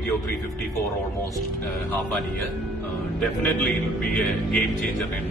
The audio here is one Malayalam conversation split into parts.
GTO 350 for almost half a year. Definitely it will be a game changer in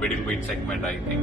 middleweight segment, I think.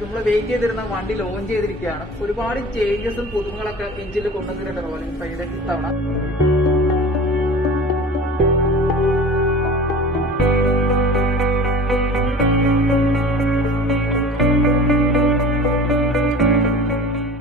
നമ്മൾ വെയിറ്റ് ചെയ്തിരുന്ന വണ്ടി ലോഞ്ച് ചെയ്തിരിക്കുകയാണ്. ഒരുപാട് ചേഞ്ചസും പുതുമകളൊക്കെ എഞ്ചിനിൽ കൊണ്ടുവന്നിട്ടുണ്ട് റോയൽ എൻഫീൽഡ് ഇത്തവണ.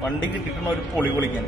വണ്ടി കിട്ടിയിട്ടുള്ള ഒരു പൊളി പൊളിക്കാൻ.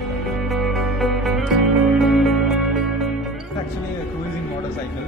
Actually a cruising motorcycle,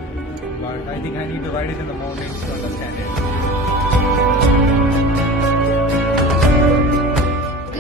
but I think I need to ride it in the mornings to understand it.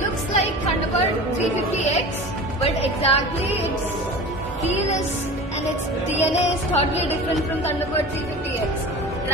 Looks like Thunderbird 350X, but exactly its keyless and its DNA is totally different from Thunderbird 350X.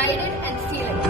Ride it and feel it.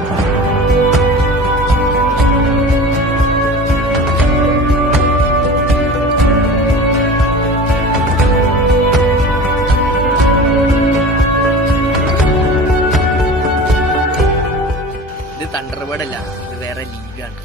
ഇത് തണ്ടർബേർഡ് അല്ല, ഇത് വേറെ ലീഗാണ്.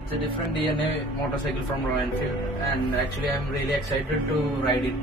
It's a different DNA motorcycle from Royal Enfield, and actually I'm really excited to ride it.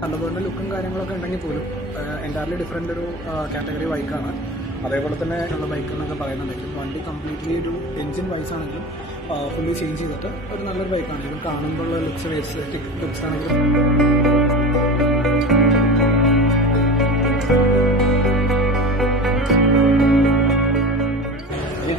തണ്ടർബേർഡിന്റെ ലുക്കും കാര്യങ്ങളൊക്കെ ഉണ്ടെങ്കിൽ പോലും എൻറ്റയർലി ഡിഫറെന്റ് ഒരു കാറ്റഗറി ബൈക്കാണ്. അതേപോലെ തന്നെ ഉള്ള ബൈക്ക് എന്നൊക്കെ പറയുന്നുണ്ടെങ്കിൽ വണ്ടി കംപ്ലീറ്റ്ലി ഒരു എഞ്ചിൻ വൈസ് ആണെങ്കിലും ഫുള്ളി ചേഞ്ച് ചെയ്തിട്ട് ഒരു നല്ലൊരു ബൈക്കാണ്. ഇത് കാണുമ്പോഴുള്ള ലുക്സ് എസ്തെറ്റിക് ലുക്സ് ആണെങ്കിലും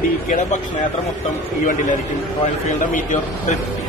DKയുടെ ഭക്ഷണയാത്ര മൊത്തം ഈ വണ്ടിയിലായിരിക്കും. Royal എൻഫീൽഡിന്റെ Meteor 350.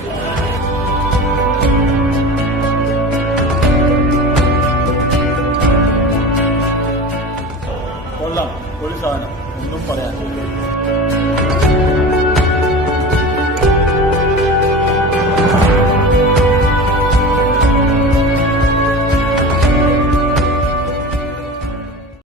കൊള്ളാം, ഒരു സാധനം ഒന്നും പറയാൻ.